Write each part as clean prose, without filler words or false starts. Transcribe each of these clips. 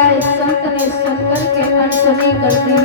दिया। इस संत ने सुनकर के अनसुनी कर दी।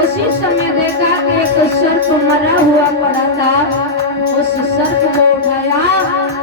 उसी समय देखा कि एक सर्प मरा हुआ पड़ा था। उस सर्प को उठाया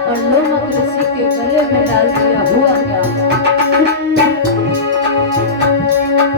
और लोमक ऋषि के गले में डाल दिया। हुआ क्या?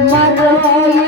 मरो ये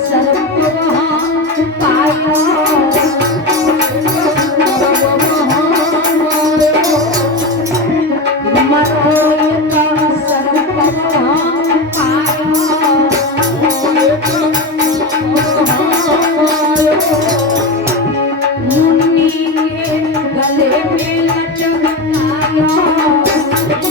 सर्प वहाँ पाया,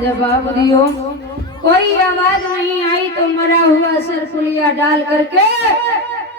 जवाब दियो। कोई आवाज नहीं आई तो मरा हुआ सरफुलिया डाल करके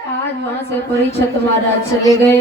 आज वहां से परीक्षित महाराज चले गए।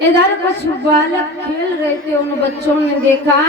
इधर कुछ बालक खेल रहे थे। उन बच्चों ने देखा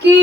कि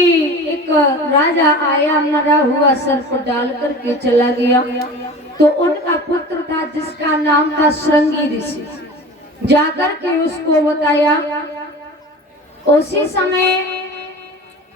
एक राजा आया, मरा हुआ सर्प डाल करके चला गया। तो उनका पुत्र था जिसका नाम था श्रृंगी ऋषि। जाकर के उसको बताया। उसी समय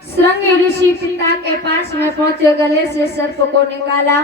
श्रृंगी ऋषि पिता के पास में पहुंचे, गले से सर्प को निकाला,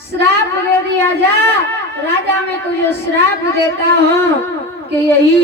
श्राप दे दिया। जा राजा, मैं तुझे श्राप देता हूँ कि यही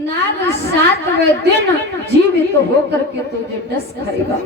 नाग 7वें दिन जीवित होकर के तुझे डस खाएगा।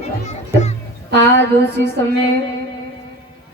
आज उसी समय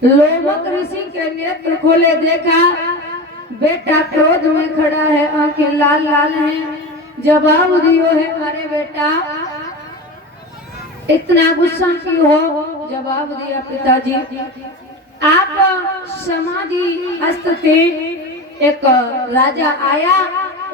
लोमक ऋषि के नेत्र खोले, देखा बेटा क्रोध में खड़ा है, आंखें लाल लाल हैं। जवाब दियो है, अरे बेटा इतना गुस्सा क्यों हो? जवाब दिया, पिताजी आप समाधि हस्त थे, एक राजा आया,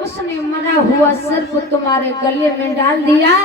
उसने मरा हुआ सर्प तुम्हारे गले में डाल दिया,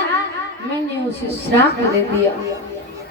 मैंने उसे श्राप दे दिया।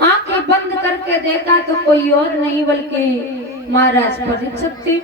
आंखें बंद करके देखा तो कोई और नहीं बल्कि महाराज परीक्षित थे।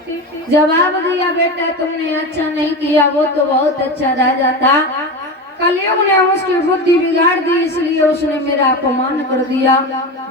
जवाब दिया, बेटा तुमने अच्छा नहीं किया, वो तो बहुत अच्छा राजा था। कलयुग ने उसकी बुद्धि बिगाड़ दी, इसलिए उसने मेरा अपमान कर दिया।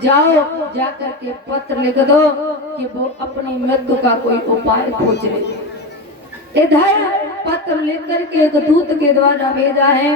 जाओ जाकर के पत्र लिख दो कि वो अपनी मृत्यु का कोई उपाय खोज ले। इधर पत्र लिख करके एक दूत के द्वारा भेजा है।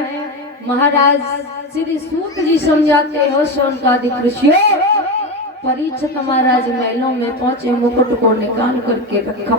महाराज श्री सूत जी समझाते हो सोनकादि ऋषियों, परीक्षित महाराज महलों में पहुंचे, मुकुट को निकाल करके रखा।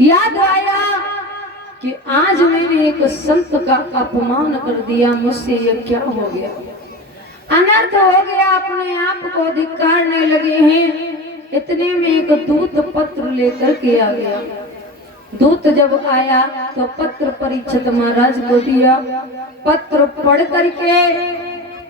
याद आया कि आज मैंने एक संत का अपमान कर दिया, मुझसे ये क्या हो गया, अनर्थ हो गया, अपने आप को धिक्कारने लगे हैं। इतने में एक दूत पत्र लेकर के आ गया। दूत जब आया तो पत्र परीक्षित महाराज को दिया। पत्र पढ़ करके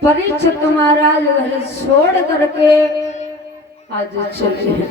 परीक्षित महाराज घर छोड़ करके आज चले हैं।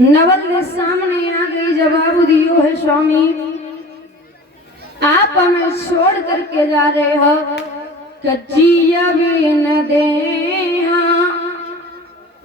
नवल सामने आ गई, जवाब दियो है, स्वामी आप हमें छोड़ करके जा रहे हो, कच्चिया बिन दे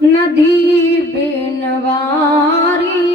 नदी बिन वारी,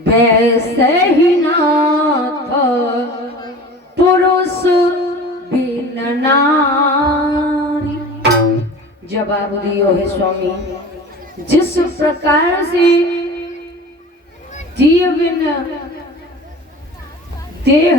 वैसे ही नाथ पुरुष बिन नारी। जवाब दियो है स्वामी, जिस प्रकार से जीव बिन देह,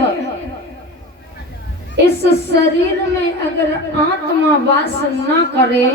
इस शरीर में अगर आत्मा वास न करे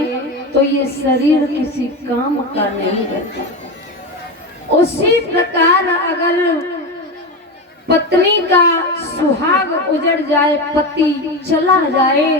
तो ये शरीर किसी काम का नहीं रहता। उसी प्रकार अगर पत्नी का सुहाग उजड़ जाए, पति चला जाए,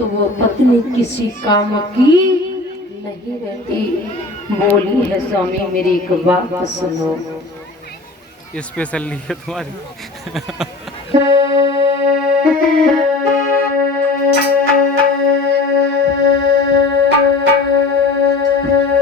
तो वो पत्नी किसी काम की नहीं रहती। बोली है स्वामी मेरी एक बात सुनो। स्पेशल नहीं है तुम्हारी।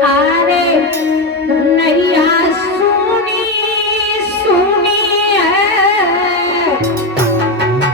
अरे नैया सुनी सुनी है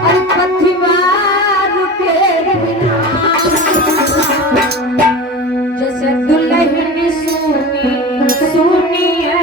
और पथिवार के बिना जैसे दुल्हन सुनी सुनी है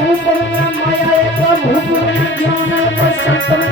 ऊपर माया एक भूप ज्ञान संत